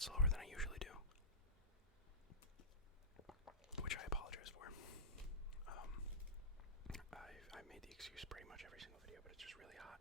lot slower than I usually do, which I apologize for. I made the excuse pretty much every single video, but it's just really hot.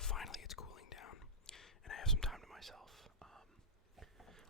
Finally, it's cooling down, and I have some time to myself.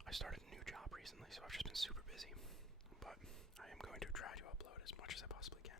I started a new job recently, so I've just been super busy, but I am going to try to upload as much as I possibly can.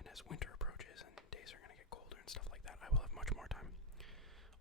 And as winter approaches and days are going to get colder and stuff like that, I will have much more time.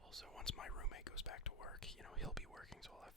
Also, once my roommate goes back to work, he'll be working, so I'll have,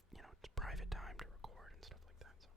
private time to record and stuff like that. So,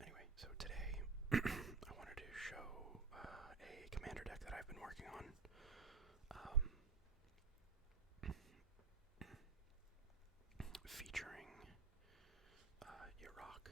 anyway, so today I wanted to show a commander deck that I've been working on. Featuring Yarok,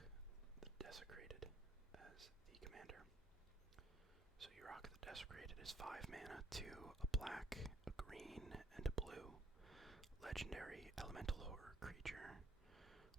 the Desecrated, as the commander. So Yarok the Desecrated is 5 mana, 2, a black, a green, and a blue. Legendary elemental horror creature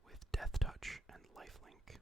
with Death Touch and Lifelink.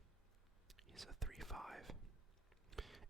He's a 3/5.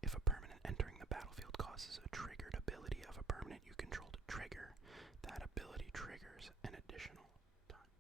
If a permanent entering the battlefield causes a triggered ability of a permanent you control to trigger, that ability triggers an additional time.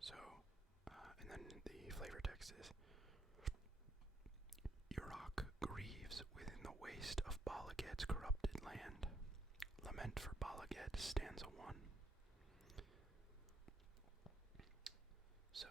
So, and then the flavor text is, Yarok grieves within the waste of Balaged's corrupted land. Lament for Balaged, stanza 1. So,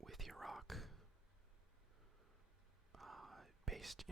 with Yarok, based,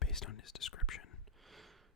based on his description,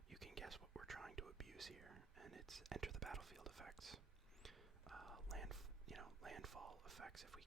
you can guess what we're trying to abuse here, and it's enter the battlefield effects, landfall effects if we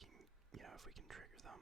can trigger them,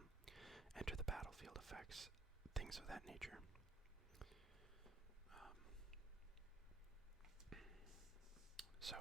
enter the battlefield effects, things of that nature. So,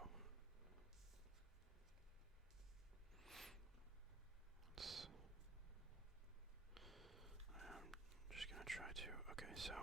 I'm just gonna try to, okay, so,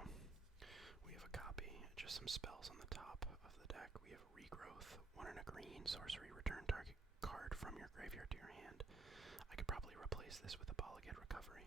we have a copy, just some spells on the top of the deck. We have Regrowth, 1 and a green, sorcery, return target card from your graveyard to your hand. I could probably replace this with a Balaged Recovery.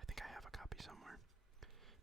I think I have a copy somewhere.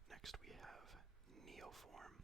Next we have Neoform.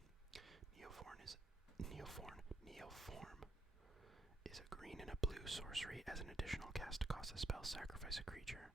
Neoform is a green and a blue sorcery. As an additional cast to cost a spell, sacrifice a creature.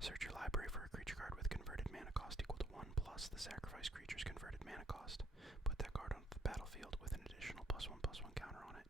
Search your library for a creature card with converted mana cost equal to 1 plus the sacrifice creature's converted mana cost. Put that card on the battlefield with an additional +1/+1 counter on it.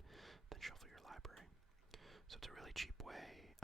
Then shuffle your library. So it's a really cheap way.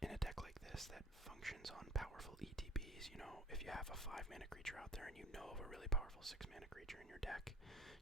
In a deck like this that functions on powerful ETBs, if you have a 5 mana creature out there and you know of a really powerful 6 mana creature in your deck,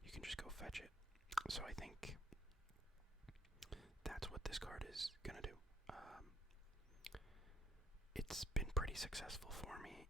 you can just go fetch it. So I think that's what this card is gonna do. It's been pretty successful for me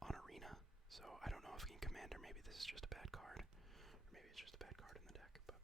on Arena, so I don't know if in Commander maybe this is just a bad card, or maybe it's just a bad card in the deck. But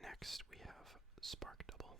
next we have Spark Double.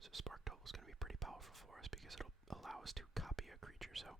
So Spark Double is going to be pretty powerful for us because it'll allow us to copy a creature. So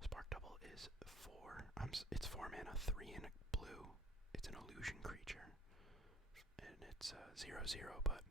Spark Double is 4. It's 4 mana, 3 and a blue. It's an illusion creature, and it's 0/0. But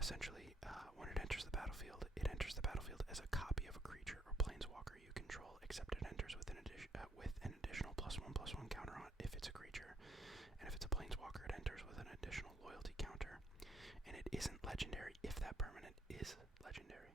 essentially, when it enters the battlefield as a copy of a creature or planeswalker you control, except it enters with an additional +1/+1 counter on it if it's a creature, and if it's a planeswalker, it enters with an additional loyalty counter. And it isn't legendary if that permanent is legendary.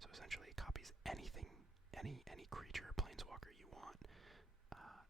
So essentially it copies anything, any creature or planeswalker you want.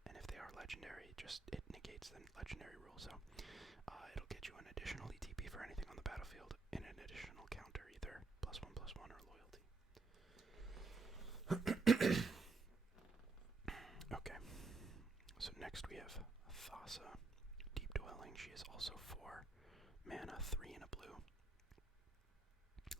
And if they are legendary, it negates the legendary rule. So it'll get you an additional ETB for anything on the battlefield and an additional counter, either +1/+1 or loyalty. Okay. So next we have Thassa, Deep Dwelling. She is also 4 mana, 3 and a blue.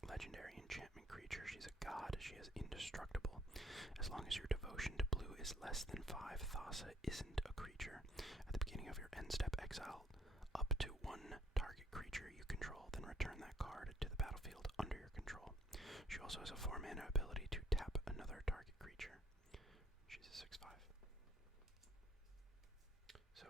Legendary enchantment creature. She's a god. She is indestructible. As long as your devotion to blue is less than 5, Thassa isn't a creature. At the beginning of your end step, exile up to 1 target creature you control, then return that card to the battlefield under your control. She also has a 4 mana ability to tap another target creature. She's a 6/5. So,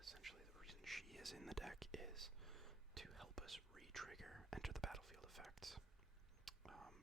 essentially the reason she is in the deck is to help us re-trigger enter the battlefield effects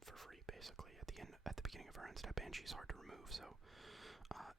for free, basically. At the beginning of our end step, and she's hard to remove, so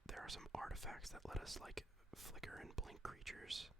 there are some artifacts that let us like flicker and blink creatures,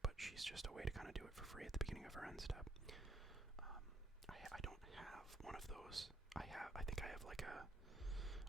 but she's just a way to kind of do it for free at the beginning of her end step. I don't have one of those. I think I have like a.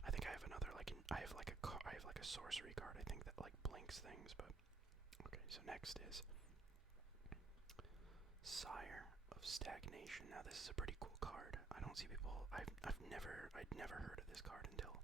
I think I have another I have like a sorcery card. I think that like blinks things, but okay. So next is Sire of Stagnation. Now this is a pretty cool card. I don't see people. I'd never heard of this card until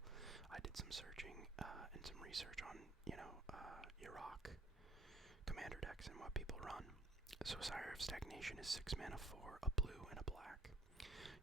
I did some searching and some research on Yarok commander decks and what people run. So Sire of Stagnation is 6 mana for a blue and a black.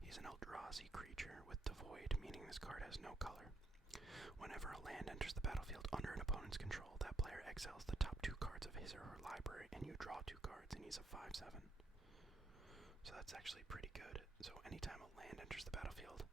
He's an Eldrazi creature with Devoid, meaning this card has no color. Whenever a land enters the battlefield under an opponent's control, that player exiles the top 2 cards of his or her library, and you draw 2 cards, and he's a 5/7. So that's actually pretty good. So anytime a land enters the battlefield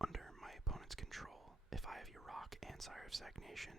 under my opponent's control, if I have Yarok and Sire of Stagnation,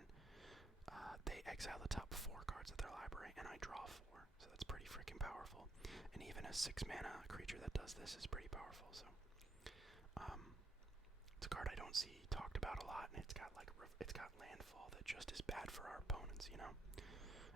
they exile the top 4 cards of their library, and I draw 4. So that's pretty freaking powerful. And even a 6 mana creature that does this is pretty powerful. So it's a card I don't see talked about a lot, and it's got landfall that just is bad for our opponents, you know.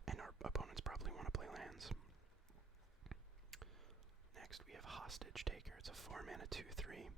And our opponents probably want to play lands. Next we have Hostage Taker. It's a 4 mana 2/3.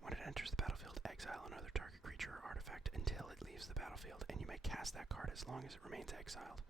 When it enters the battlefield, exile another target creature or artifact until it leaves the battlefield, and you may cast that card as long as it remains exiled.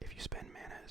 If you spend mana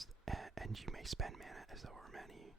and you may spend mana as though it were any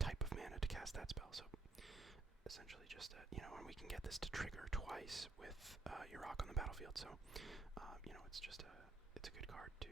type of mana to cast that spell. So essentially just and we can get this to trigger twice with Yarok on the battlefield. So it's a good card to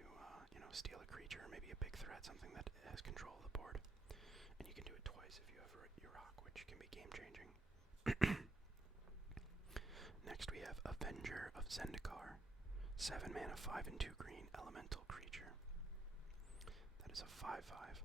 steal a creature, or maybe a big threat, something that has control of the board. And you can do it twice if you have Yarok, which can be game changing. Next we have Avenger of Zendikar. 7 mana, 5 and 2 green elemental creature. That is a 5/5.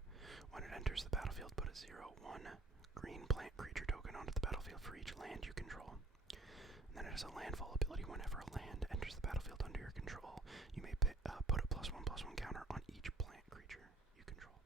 When it enters the battlefield, put a 0/1 green plant creature token onto the battlefield for each land you control. And then it has a landfall ability. Whenever a land enters the battlefield under your control, you may put a +1/+1 counter on each plant creature you control.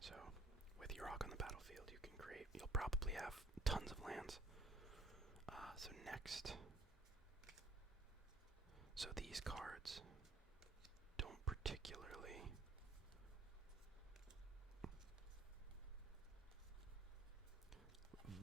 So, with Yarok on the battlefield, you'll probably have tons of lands. So next, these cards don't particularly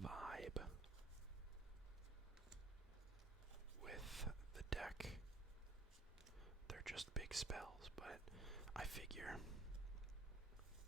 vibe with the deck. They're just big spells, but I figure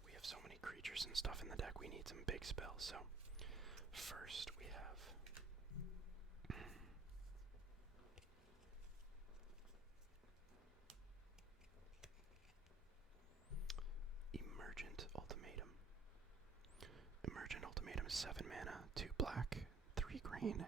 we have so many creatures and stuff in the deck, we need some big spells. So first we have Emergent Ultimatum. Emergent Ultimatum is 7 mana, 2 black, 3 green,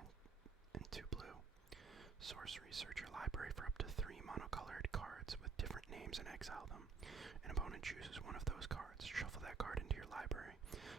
and 2 blue. Sorcery, search your library for up to 3 monocolored cards with different names and exile them. An opponent chooses one of those cards. Shuffle that card into your library.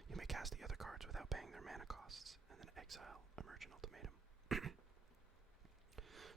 You may cast the other cards without paying their mana costs, and then exile Emergent Ultimatum.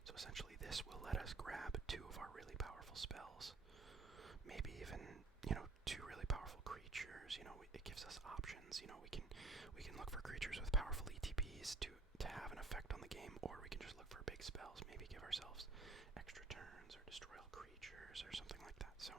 So essentially this will let us grab 2 of our really powerful spells. Maybe even, 2 really powerful creatures. It gives us options. We can look for creatures with powerful ETPs to have an effect on the game, or we can just look for big spells, maybe give ourselves extra turns or destroy all creatures or something like that. So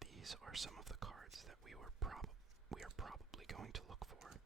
these are some of the cards that we are probably going to look for.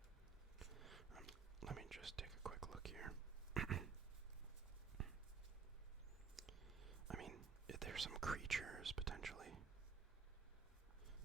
Let me just take a quick look here. I mean, there's some creatures potentially.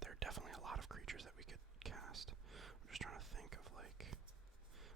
There are definitely a lot of creatures that we could cast. I'm just trying to think of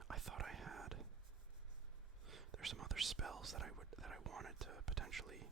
I thought I had. There's some other spells that I wanted to potentially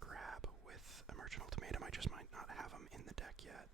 grab with Emergent Ultimatum. I just might not have them in the deck yet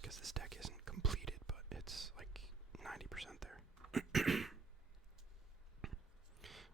because this deck isn't completed, but it's like 90% there.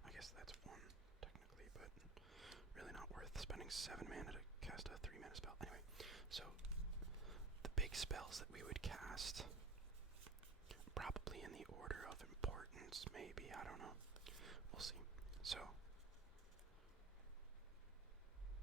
I guess that's one technically, but really not worth spending 7 mana to cast a 3 mana spell. Anyway, so the big spells that we would cast, probably in the order of importance, maybe, I don't know. We'll see. So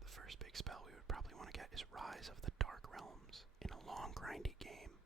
the first big spell we would probably want to get is Rise of the Dark Realms. In a long, grindy game,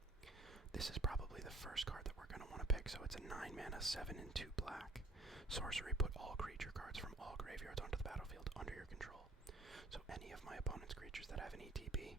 this is probably the first card that we're going to want to pick. 6, so it's a 9 mana, 7 and 2 black. Sorcery, put all creature cards from all graveyards onto the battlefield under your control. So any of my opponent's creatures that have an ETB,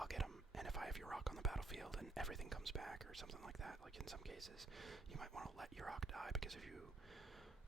I'll get them. And if I have Yarok on the battlefield and everything comes back or something like that, like in some cases, you might want to let Yarok die, because if you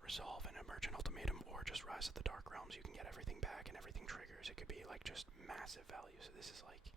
resolve an Emergent Ultimatum or just Rise of the Dark Realms, you can get everything back and everything triggers. It could be like just massive value. So this is like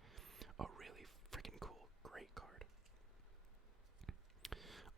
a really freaking cool, great card.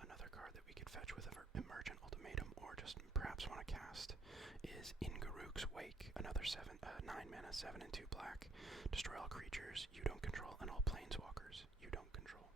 Another card that we could fetch with Emergent Ultimatum or just perhaps want to cast is In Garruk's Wake. Another 9 mana, 7 and 2 black. Destroy all creatures you don't control and all planeswalkers you don't control.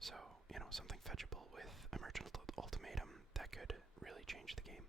So, you know, something fetchable with Emergent Ultimatum that could really change the game.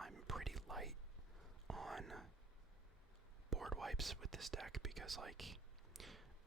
I'm pretty light on board wipes with this deck because, like,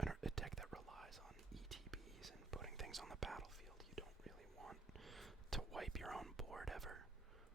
a deck that relies on ETBs and putting things on the battlefield, you don't really want to wipe your own board ever.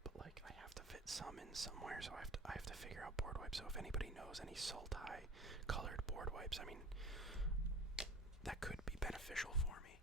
But like, I have to fit some in somewhere, so I have to figure out board wipes. So if anybody knows any Sultai colored board wipes, I mean, that could be beneficial for me.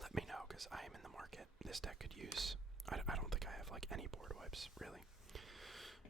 Let me know, because I am in the market. This deck could use, I don't think I have like any board wipes, really.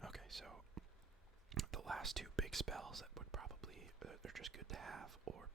Okay, so the last two big spells that would probably, they're just good to have, or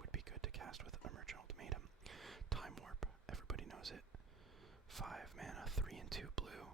would be good to cast with Emergent Ultimatum. Time Warp, everybody knows it. 5 mana, 3 and 2 blue.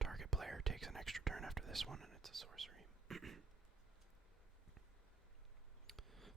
Target player takes an extra turn after this one, and it's a sorcery.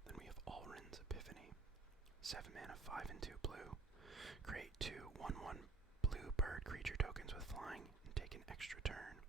Then we have Alrund's Epiphany. 7 mana, 5 and 2 blue. Create 2 1/1 blue bird creature tokens with flying and take an extra turn.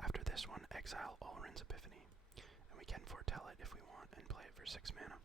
After this one, exile Alrund's Epiphany. And we can foretell it if we want and play it for 6 mana.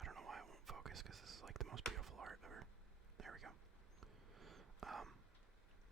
I don't know why I won't focus, because this is like the most beautiful art ever. There we go.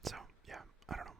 So, yeah, I don't know.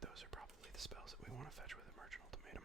Those are probably the spells that we want to fetch with Emergent Ultimatum.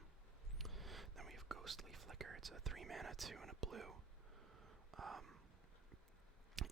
Then we have Ghostly Flicker. It's a 3 mana, 2 and a blue.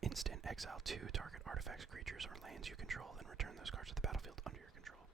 Instant exile 2 target artifacts, creatures, or lands you control, then return those cards to the battlefield under your control.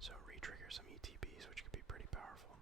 So re-trigger some ETBs, which could be pretty powerful.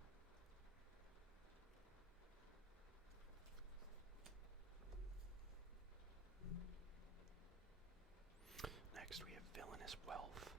Next we have Villainous Wealth.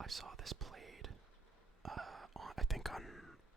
I saw this played I think on,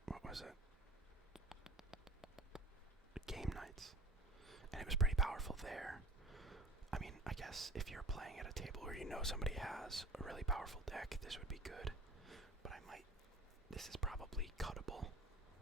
what was it? Game Nights. And it was pretty powerful there. I mean, I guess if you're playing at a table where you know somebody has a really powerful deck, this would be good. But this is probably cuttable.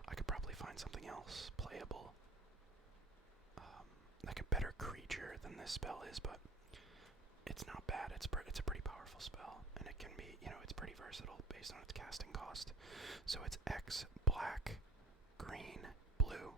I could probably find something else playable. Like a better creature than this spell is, but it's not bad. It's a pretty powerful spell, and it can be, you know, it's pretty versatile based on its casting cost. So it's X, black, green, blue.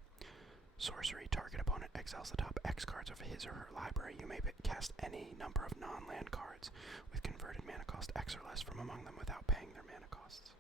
Sorcery, target opponent exiles the top X cards of his or her library. You may cast any number of non-land cards with converted mana cost X or less from among them without paying their mana costs.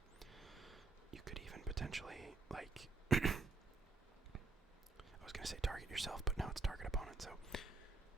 You could even potentially, like, I was going to say target yourself, but no, it's target opponent, so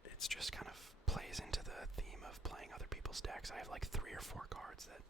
it's just kind of plays into the theme of playing other people's decks. I have like 3 or 4 cards that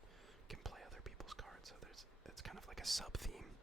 can play other people's cards, so it's kind of like a sub-theme,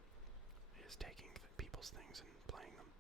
is taking people's things and playing them.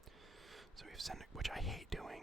So we have which I hate doing,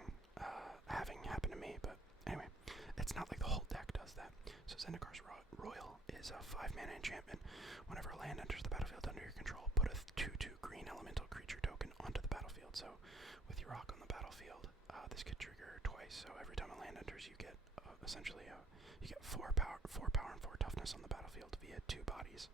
having happen to me, but anyway, it's not like the whole deck does that. So Zendikar Royal is a 5 mana enchantment. Whenever a land enters the battlefield under your control, put a 2/2 green elemental creature token onto the battlefield. So with Yarok on the battlefield, this could trigger twice. So every time a land enters, you get essentially you get 4 power and 4 toughness on the battlefield via 2 bodies.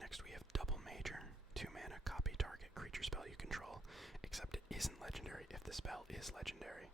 Next we have Double Major. 2 mana, copy target creature spell you control, except it isn't legendary if the spell is legendary.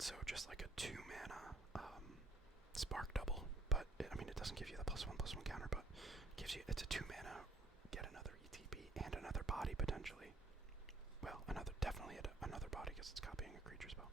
So just like a 2 mana spark double, but it doesn't give you the +1/+1 counter, but gives you, it's a 2 mana, get another ETB and another body potentially. Well, definitely another body because it's copying a creature spell.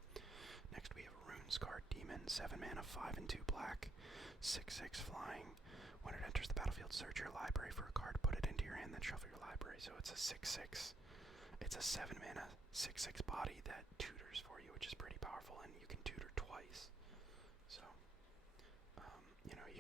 Next we have Runescarred Demon, 7 mana, 5 and 2 black, 6/6 flying. When it enters the battlefield, search your library for a card, put it into your hand, then shuffle your library. So it's a 6/6. It's a 7 mana, 6/6 body that tutors for you, which is pretty powerful, and you can tutor twice. So,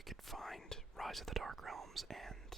you could find Rise of the Dark Realms and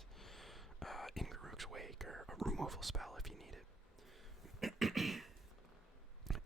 In Garruk's Wake, or a removal spell if you need it.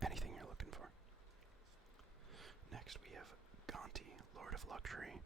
Anything you're looking for. Next we have Gonti, Lord of Luxury.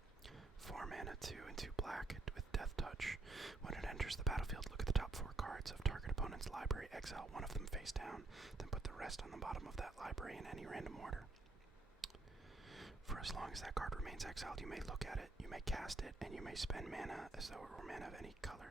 4 mana, 2 and 2 black with Death Touch. When it enters the battlefield, look at the top 4 cards of target opponent's library, exile one of them face down, then put the rest on the bottom of that library in any random order. For as long as that card remains exiled, you may look at it, you may cast it, and you may spend mana as though it were mana of any color.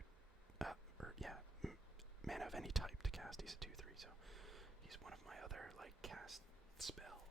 Mana of any type to cast. He's a 2/3, so he's one of my other, like, cast spell.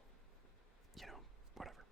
You know, whatever.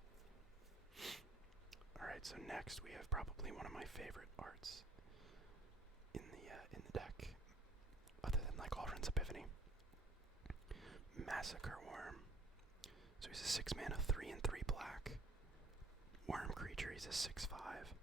Alright, so next we have probably one of my favorite arts in the deck, other than, like, Alrund's Epiphany. Massacre Worm. So he's a 6 mana, 3 and 3 black. Worm creature, he's a 6/5.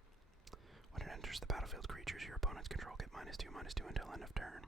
When it enters the battlefield, creatures your opponents control get -2/-2 until end of turn.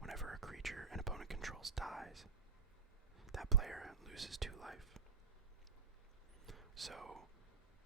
Whenever a creature an opponent controls dies, that player loses 2 life. So,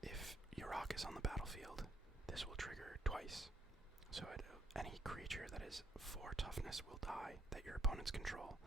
if Yarok is on the battlefield, this will trigger twice. So any creature that is 4 toughness will die that your opponents control,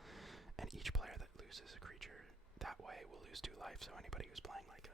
and each player that loses a creature that way will lose 2 life. So anybody who's playing like a,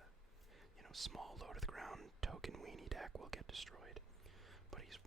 small low to the ground token weenie deck will get destroyed. But he's,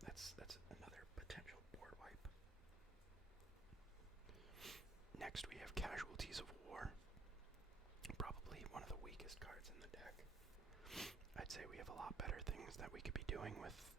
that's another potential board wipe. Next we have Casualties of War. Probably one of the weakest cards in the deck. I'd say we have a lot better things that we could be doing with,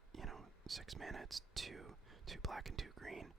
6 mana. It's 2 black and 2 green.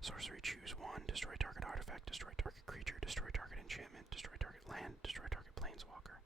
Sorcery, choose 1, destroy target artifact, destroy target creature, destroy target enchantment, destroy target land, destroy target planeswalker.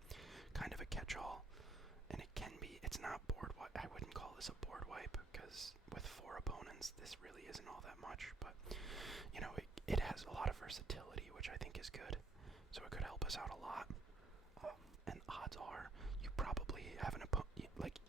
Kind of a catch-all, and it's not board wipe. I wouldn't call this a board wipe, because with 4 opponents, this really isn't all that much, but, it has a lot of versatility, which I think is good, so it could help us out a lot. And odds are, you probably have an opponent, like,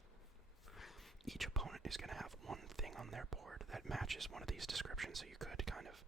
each opponent is going to have one thing on their board that matches one of these descriptions, so you could kind of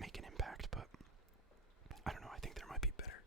make an impact, but I don't know, I think there might be better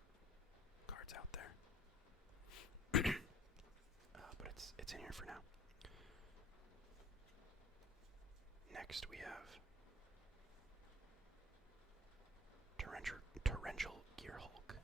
cards out there. But it's in here for now. Next we have Torrential Gear Hulk.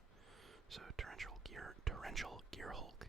So Torrential Gear Hulk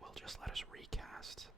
will just let us recast,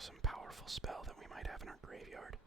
some powerful spell that we might have in our graveyard.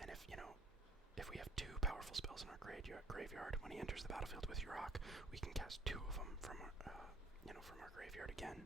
And if we have 2 powerful spells in our graveyard, when he enters the battlefield with Yarok, we can cast 2 of them from our graveyard again.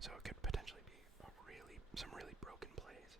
So it could potentially be some really broken plays.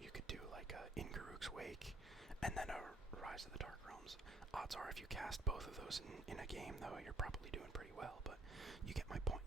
You could do like a In Garruk's Wake and then a Rise of the Dark Realms. Odds are if you cast both of those in a game, though, you're probably doing pretty well, but you get my point.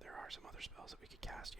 There are some other spells that we could cast,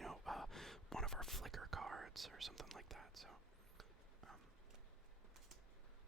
one of our Flicker cards or something like that, so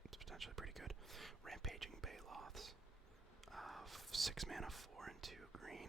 it's potentially pretty good. Rampaging Baloths. 6 mana, 4 and 2 green,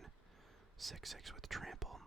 6/6 with trample,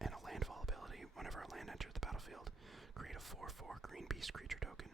and a landfall ability. Whenever a land enters the battlefield, create a 4/4 green beast creature token,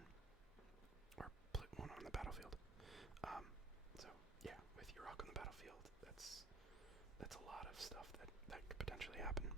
or put one on the battlefield. So yeah, with Yarok on the battlefield, that's a lot of stuff that could potentially happen.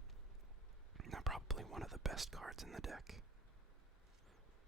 Now, probably one of the best cards in the deck,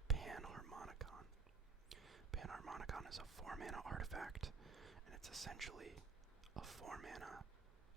Panharmonicon. Panharmonicon is a 4 mana artifact, and it's essentially a 4 mana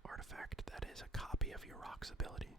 artifact that is a copy of Yarok's ability.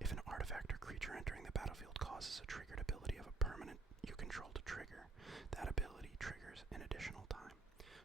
If an artifact or creature entering the battlefield causes a triggered ability of a permanent you control to trigger, that ability triggers an additional time.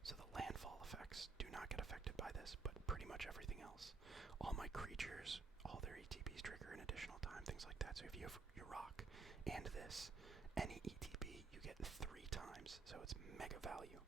So the landfall effects do not get affected by this, but pretty much everything else. All my creatures, all their ETBs trigger an additional time, things like that. So if you have Yarok and this, any ETB you get 3 times, so it's mega value.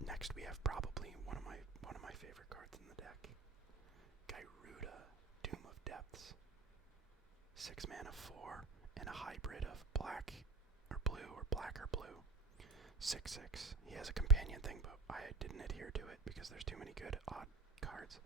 Next we have probably one of my favorite cards in the deck, Gyruda, Doom of Depths. 6 mana, 4, and a hybrid of black or blue, or black or blue. 6/6. He has a companion thing, but I didn't adhere to it because there's too many good odd cards.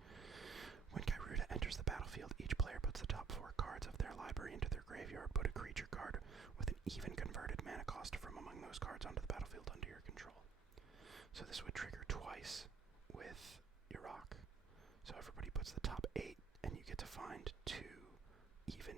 When Gyruda enters the battlefield, each player puts the top 4 cards of their library into their graveyard. Put a creature card with an even converted mana cost from among those cards onto the battlefield under your control. So this would trigger twice with Yarok. So everybody puts the top 8, and you get to find 2 even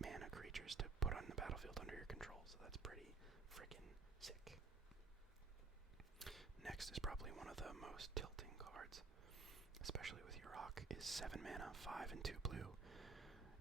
mana creatures to put on the battlefield under your control. So that's pretty freaking sick. Next is probably one of the most tilting cards, especially with Yarok, is 7 mana, 5 and 2 blue.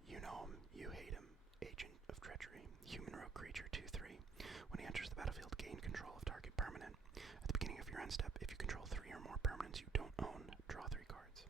You know him, you hate him. Agent of Treachery, human rogue creature, 2/3. When he enters the battlefield, gain control of target permanent. At the beginning of your end step, if you control 3 or more permanents you don't own, draw 3 cards.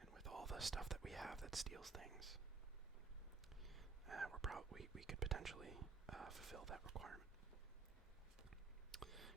And with all the stuff that we have that steals things, we could potentially fulfill that requirement.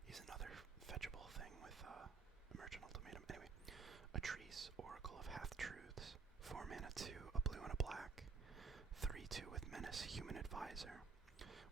He's another fetchable thing with Emergent Ultimatum. Anyway, Atrice, Oracle of Half-Truths, 4 mana, 2, a blue and a black, 3/2 with Menace, Human Advisor.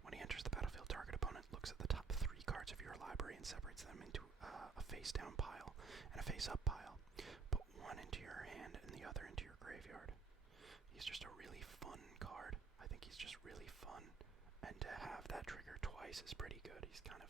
When he enters the battlefield, target opponent looks at the top 3 cards of your library and separates them into a face-down pile and a face-up pile. Put one into your hand and the other into your graveyard. He's just a really fun card. I think he's just really fun, and to have that trigger twice is pretty good. It's kind of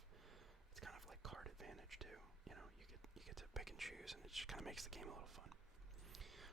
like card advantage too. You know, you get to pick and choose, and it just kind of makes the game a little fun.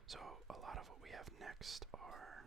So a lot of what we have next are,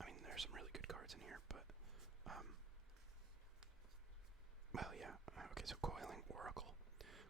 I mean, there's some really good cards in here, but well, yeah. Okay, so Coiling Oracle.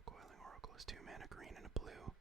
Coiling Oracle is 2 mana, green and a blue.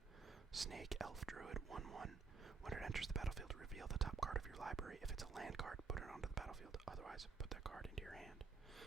Snake Elf Druid, 1/1. When it enters the battlefield, reveal the top card of your library. If it's a land card, put it onto the battlefield. Otherwise, put that card into your hand.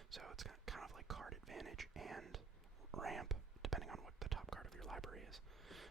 So it's kind of like card advantage and ramp, depending on what the top card of your library is.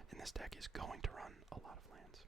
And this deck is going to run a lot of lands.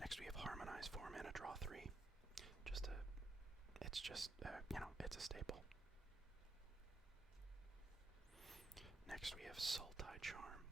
Next we have Harmonize, 4 mana, draw 3. It's a staple. Next we have Sultai Charm.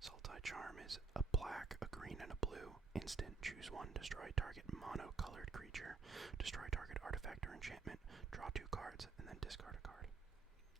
Sultai Charm is a black, a green, and a blue. Instant, choose one, destroy target mono-colored creature, destroy target artifact or enchantment, draw 2 cards, and then discard a card.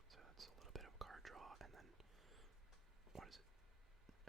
So that's a little bit of a card draw, and then, what is it?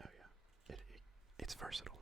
Oh yeah, it's versatile.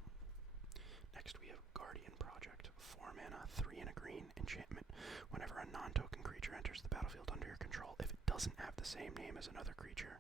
Next we have Guardian Project, 4 mana, 3 and a green, enchantment. Whenever a non-token creature enters the battlefield under your control, if it doesn't have the same name as another creature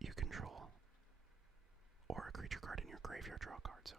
you control, or a creature card in your graveyard, draw a card. So,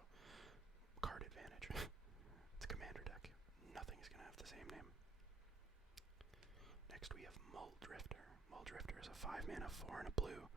card advantage. It's a commander deck. Nothing is going to have the same name. Next we have Mull Drifter. Mull Drifter is a 5 mana, 4 and a blue,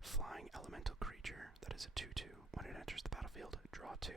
flying elemental creature that is a 2/2. When it enters the battlefield, draw 2.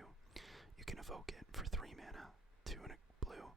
You can evoke it for 3 mana, 2 and a blue.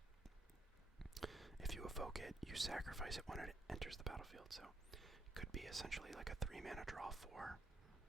If you evoke it, you sacrifice it when it enters the battlefield. So it could be essentially like a 3 mana draw 4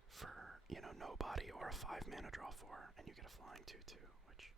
for, nobody, or a 5 mana draw 4, and you get a flying 2/2, which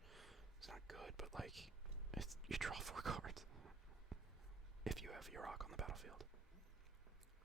is not good, but like, you draw 4 cards if you have Yarok on the battlefield,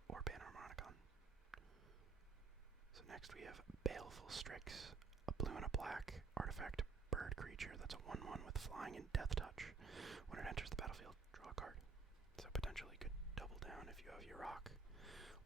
or Panharmonicon. So next we have Baleful Strix, a blue and a black artifact bird creature that's a 1/1 with flying and death touch. When it enters the battlefield, draw a card. So potentially could double down if you have Yarok.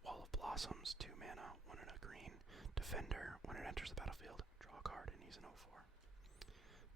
Wall of Blossoms, 2 mana, 1 and a green. Defender, when it enters the battlefield, draw a card, and he's an 0/4.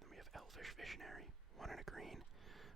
Then we have Elvish Visionary, 1 and a green.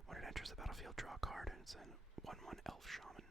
When it enters the battlefield, draw a card, and it's a 1/1 Elf Shaman.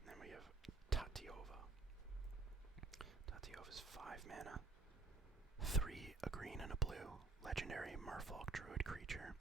And then we have Tatiova. Tatiova's 5 mana, 3, a green and a blue. Legendary Merfolk Druid creature.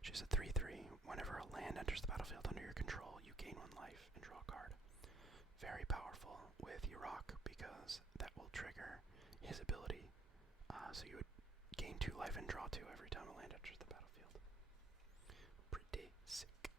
She's a 3/3. Whenever a land enters the battlefield under your control, you gain 1 life and draw a card. Very powerful with Yarok, because that will trigger his ability. So you would gain 2 life and draw 2 every time a land enters the battlefield. Pretty sick.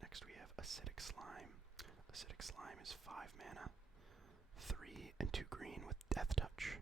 Next we have Acidic Slime. Acidic Slime is 5 mana, 3 and 2 green with death touch.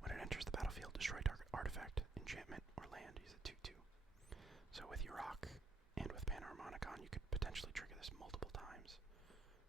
When it enters the battlefield, destroy target artifact, enchantment, or land. He's a 2/2. So with Yarok and with Panharmonicon, you could potentially trigger this multiple times.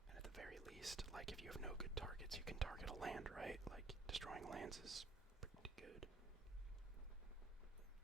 And at the very least, like, if you have no good targets, you can target a land, right? Like, destroying lands is pretty good,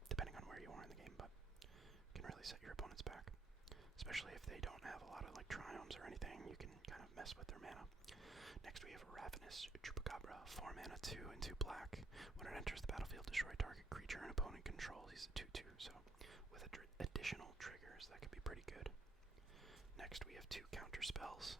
depending on where you are in the game, but you can really set your opponents back. Especially if they don't have a lot of, like, triomes or anything, you can kind of mess with their mana. Next we have Ravenous Chupacabra, 4 mana, 2 and 2 black. When it enters the battlefield, destroy target creature and opponent controls. He's a 2/2, so with additional have 2 counter spells.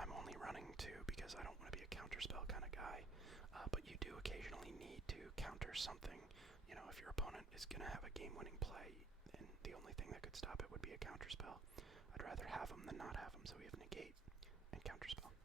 I'm only running 2 because I don't want to be a counter spell kind of guy, but you do occasionally need to counter something. You know, if your opponent is going to have a game-winning play, and the only thing that could stop it would be a counter spell. I'd rather have them than not have them, so we have negate and counter spell.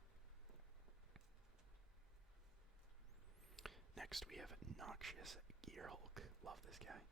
Next we have Noxious Gearhulk. Love this guy.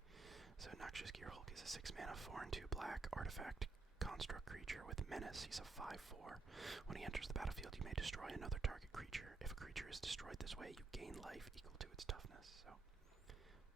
So Noxious Gearhulk is a 6 mana 4 and 2 black artifact construct creature with menace. He's a 5/4. When he enters the battlefield, you may destroy another target creature. If a creature is destroyed this way, you gain life equal to its toughness. So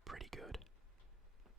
pretty good.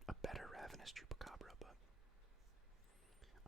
A better Ravenous Chupacabra, but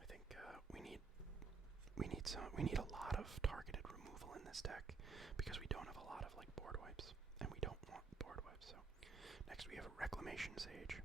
I think we need a lot of targeted removal in this deck because we don't have a lot of like board wipes, and we don't want board wipes. So next we have a Reclamation Sage,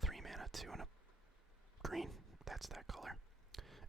3 mana 2 and a green. That's that color.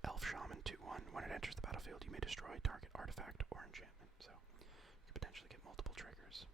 Elf Shaman 2/1. When it enters the battlefield, you may destroy target artifact or enchantment. So you could potentially get multiple triggers.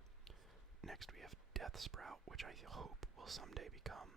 Next we have Death Sprout, which I hope will someday become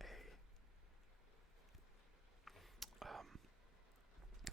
a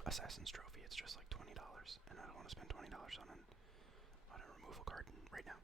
Assassin's Trophy. It's just like $20, and I don't want to spend $20 on a removal card right now.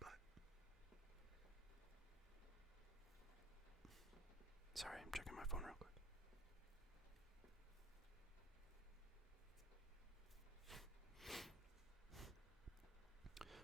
But sorry, I'm checking my phone real quick.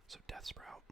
So Death Sprout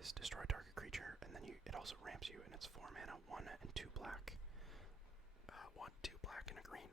is destroy target creature, and then it also ramps you, and it's 4 mana, 1 and 2 black. 1, 2 black and a green.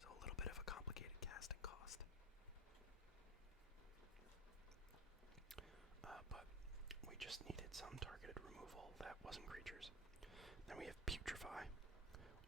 So a little bit of a complicated casting cost. But we just needed some targeted removal that wasn't creatures. Then we have Putrefy.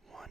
1,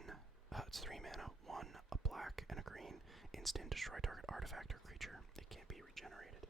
it's 3 mana, 1, a black and a green. Instant destroy target artifact or creature. It can't be regenerated.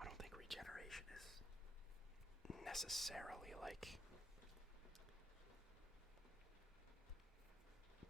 I don't think regeneration is necessarily like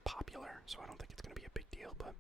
popular, so I don't think it's going to be a big deal. But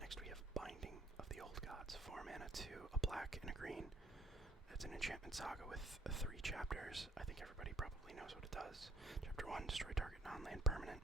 next we have Binding of the Old Gods, 4 mana 2, a black and a green. It's an enchantment saga with 3 chapters. I think everybody probably knows what it does. Chapter 1, destroy target non-land permanent.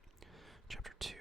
Chapter 2,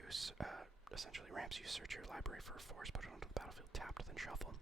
essentially ramps you, search your library for a force, put it onto the battlefield tapped, then shuffle.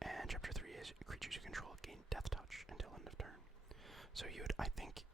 And chapter 3 is creatures you control gain death touch until end of turn. So I think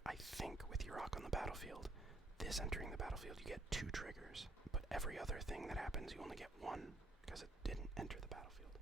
with Yarok on the battlefield, this entering the battlefield, you get 2 triggers, but every other thing that happens, you only get 1 because it didn't enter the battlefield.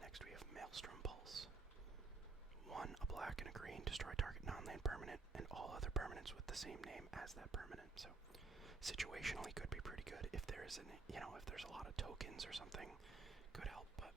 Next we have Maelstrom Pulse. 1, a black and a green, destroy target non-land permanent, and all other permanents with the same name as that permanent. So situationally could be pretty good if there is if there's a lot of tokens or something, could help, but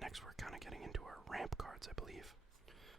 next we're kind of getting into our ramp cards, I believe.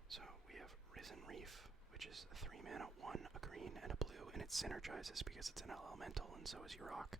So we have Risen Reef, which is a 3 mana, 1, a green, and a blue, and it synergizes because it's an elemental, and so is Yarok.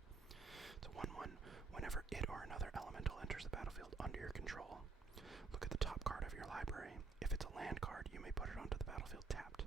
It's a 1/1. Whenever it or another elemental enters the battlefield under your control, look at the top card of your library. If it's a land card, you may put it onto the battlefield tapped.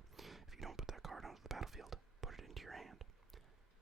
If you don't put that card onto the battlefield, put it into your hand.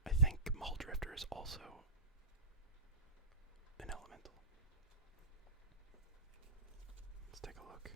I think Muldrifter is also an elemental. Let's take a look.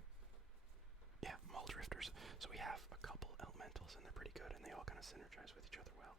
Yeah, Muldrifters. So we have a couple elementals, and they're pretty good, and they all kind of synergize with each other well.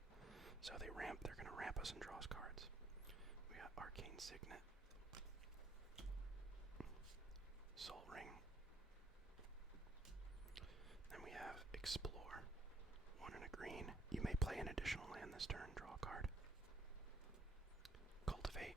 So they're going to ramp us and draw us cards. We got Arcane Signet, Soul Ring. Then we have Explore, 1 and a green. You may play an additional land this turn, draw a card. Cultivate.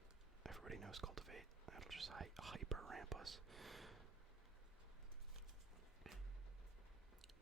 Everybody knows Cultivate. That'll just hyper ramp us.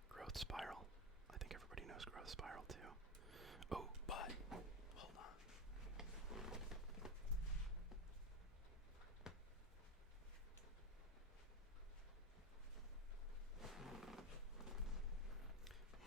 Growth Spiral. I think everybody knows Growth Spiral too. Oh, but hold on.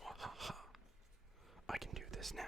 Mwahaha. I can do this now.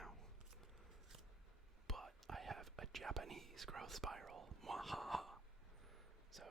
But I have a Japanese Growth Spiral. Mwahaha. So,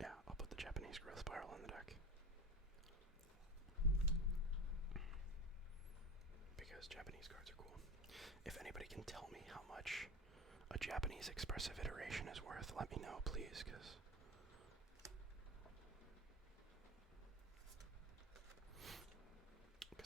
yeah, I'll put the Japanese Growth Spiral in the deck. because Japanese cards are cool. If anybody can tell me how much a Japanese expressive iteration is worth, let me know, please, because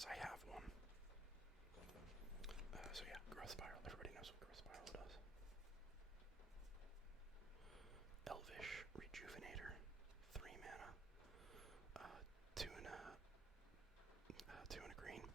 I have one. So yeah, Growth Spiral. Everybody knows what Growth Spiral does. Elvish Rejuvenator, 3 mana, 2 and a 2 and a green.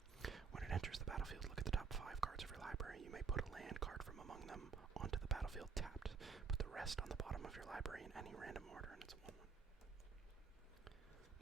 When it enters the battlefield, look at the top 5 cards of your library. You may put a land card from among them onto the battlefield tapped. Put the rest on the bottom of your library in any random order, and it's a 1/1.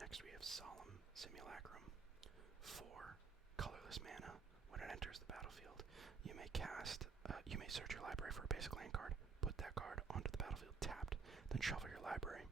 Next we have Solemn Simulacrum, 4 colorless mana. When it enters the battlefield, you may search your library for a basic land card. Put that card onto the battlefield tapped, then shuffle your library.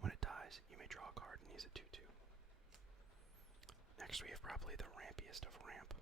When it dies, you may draw a card and use it 2/2. Next we have probably the rampiest of ramp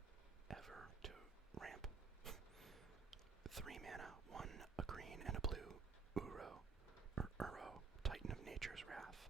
ever to ramp. 3 mana, 1 a green and a blue, Uro, Titan of Nature's Wrath.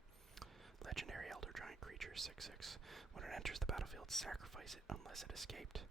Legendary Elder Giant creature, 6/6. When it enters the battlefield, sacrifice it unless it escaped.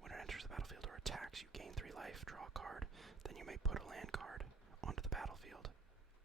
When it enters the battlefield or attacks, you gain 3 life, draw a card. Then you may put a land card onto the battlefield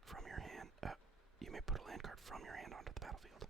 from your hand. You may put a land card from your hand onto the battlefield.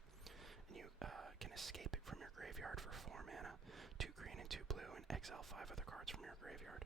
And you can escape it from your graveyard for 4 mana, 2 green and 2 blue, and exile 5 other cards from your graveyard.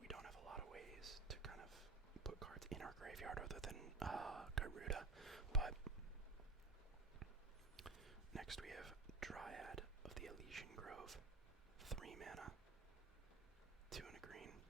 We don't have a lot of ways to kind of put cards in our graveyard other than Garuda, but next we have Dryad of the Elysian Grove, 3 mana, 2 and a green.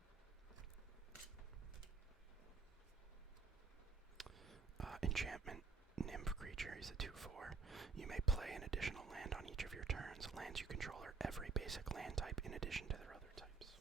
Enchantment, Nymph creature, is a 2/4. You may play an additional land on each of your turns. Lands you control are every basic land type in addition to their other types.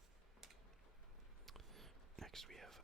Next we have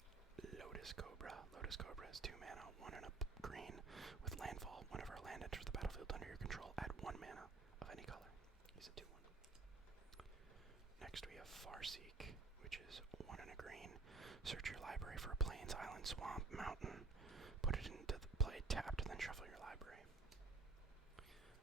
Lotus Cobra. Lotus Cobra is 2 mana, 1 and a green. With landfall, whenever a land enters the battlefield under your control, add 1 mana of any color. He's a 2/1. Next we have Farseek, which is 1 and a green. Search your library for a plains, island, swamp, mountain. Put it into the play tapped, then shuffle your library.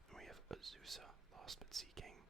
And we have Azusa, Lost but Seeking,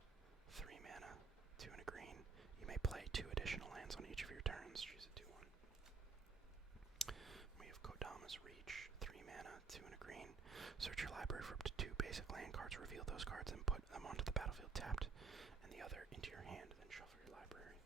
3 mana, 2 and a green. You may play 2 additional lands on each of your turns. She's a 2/1. We have Kodama's Reach, 3 mana, 2 and a green. Search your library for up to 2 basic land cards, reveal those cards, and put them onto the battlefield tapped, and the other into your hand, then shuffle your library.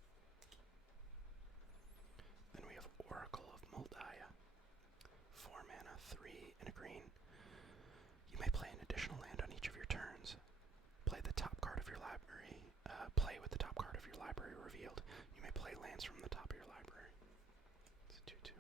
Then we have Oracle of Moldiah, 4 mana, 3 and a green. You may play an additional land on each of your turns. Play the top card of your library. Play with the top card of your library revealed. You may play lands from the top of your library. It's a 2/2.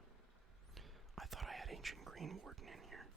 I thought I had Ancient Green Warden in here.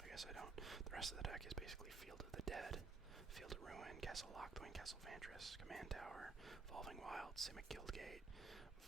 I guess I don't. The rest of the deck is basically Field of the Dead, Field of Ruin, Castle Lockthwain, Castle Vantress, Command Tower, Evolving Wild, Simic Guildgate,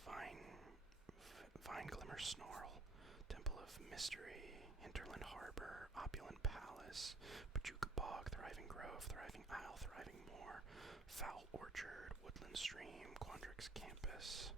Vine Glimmer Snarl, Temple of Mystery, Hinterland Harbor, Opulent Palace, Pachuca Bog, Thriving Grove, Thriving Isle, Thriving Moor, Foul Orchard, Woodland Stream, Quandrix Campus,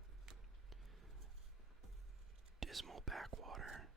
Dismal Backwater,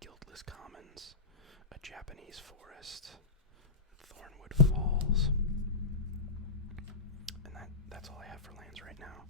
Guildless Commons, a Japanese Forest, Thornwood Falls. And that's all I have for lands right now.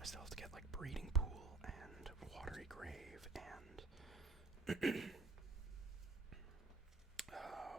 I still have to get like Breeding Pool and Watery Grave and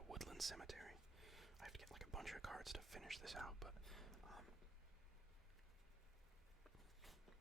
Woodland Cemetery. I have to get like a bunch of cards to finish this out, but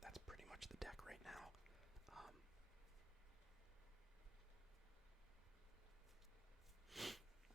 that's pretty much the deck right now.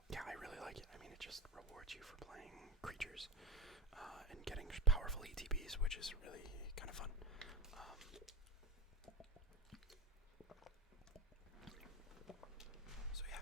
Yeah, I really like it. I mean, it just rewards you for playing creatures and getting powerful ETBs, which is really kind of fun. So yeah.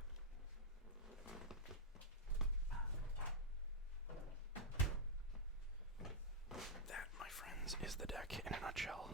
That, my friends, is the deck in a nutshell.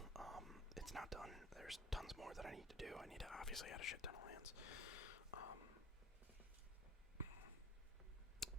It's not done. There's tons more that I need to do. I need to obviously add a shit ton of lands.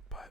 But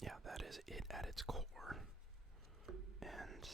yeah, that is it at its core. And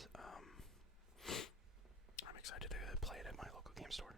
I'm excited to play it at my local game store.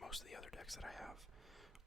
Most of the other decks that I have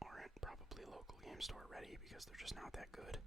aren't probably local game store ready because they're just not that good.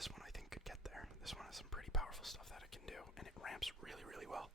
this one I think could get there. This one has some pretty powerful stuff that it can do, and it ramps really, really well.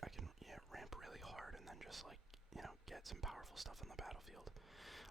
I can ramp really hard and then just like, get some powerful stuff on the battlefield.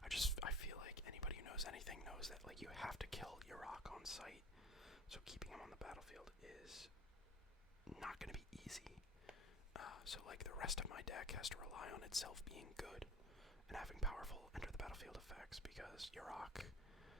I feel like anybody who knows anything knows that like you have to kill Yarok on sight. So keeping him on the battlefield is not going to be easy. So like the rest of my deck has to rely on itself being good and having powerful enter the battlefield effects, because Yarok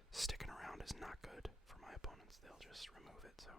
sticking around is not good for my opponents. They'll just remove it. So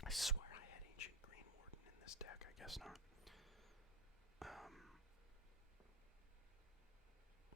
I swear I had Ancient Green Warden in this deck. I guess not.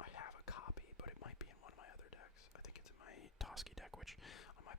I have a copy, but it might be in one of my other decks. I think it's in my Toski deck, which I might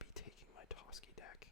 be taking my Toski deck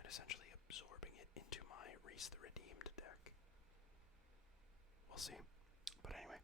and essentially absorbing it into my Reese the Redeemed deck. We'll see. But anyway,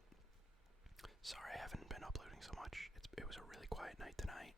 sorry I haven't been uploading so much. It was a really quiet night tonight.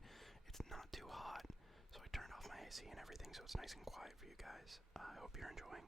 It's not too hot, so I turned off my AC and everything, so it's nice and quiet for you guys. I hope you're enjoying.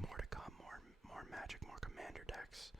More to come, more Magic, more Commander decks.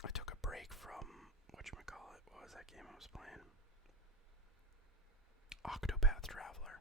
I took a break from whatchamacallit. What was that game I was playing? Octopath Traveler.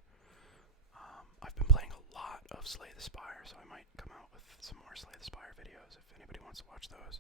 I've been playing a lot of Slay the Spire, so I might come out with some more Slay the Spire videos if anybody wants to watch those.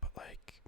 But like,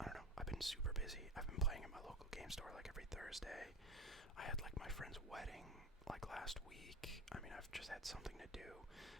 I don't know, I've been super busy. I've been playing at my local game store like every Thursday. I had like my friend's wedding like last week. I mean, I've just had something to do,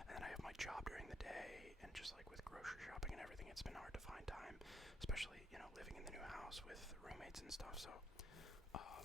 and then I have my job during the day, and just like with grocery shopping and everything, it's been hard to find time, especially, living in the new house with roommates and stuff. So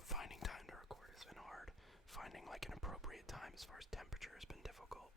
finding time to record has been hard. Finding like an appropriate time as far as temperature has been difficult.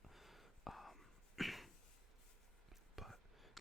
But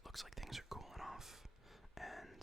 looks like things are cooling off, and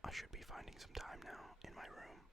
I should be finding some time now in my room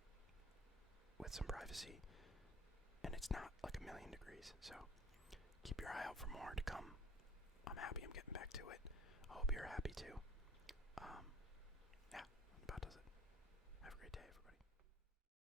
with some privacy, and it's not like 1,000,000 degrees, so keep your eye out for more to come. I'm happy I'm getting back to it. I hope you're happy too.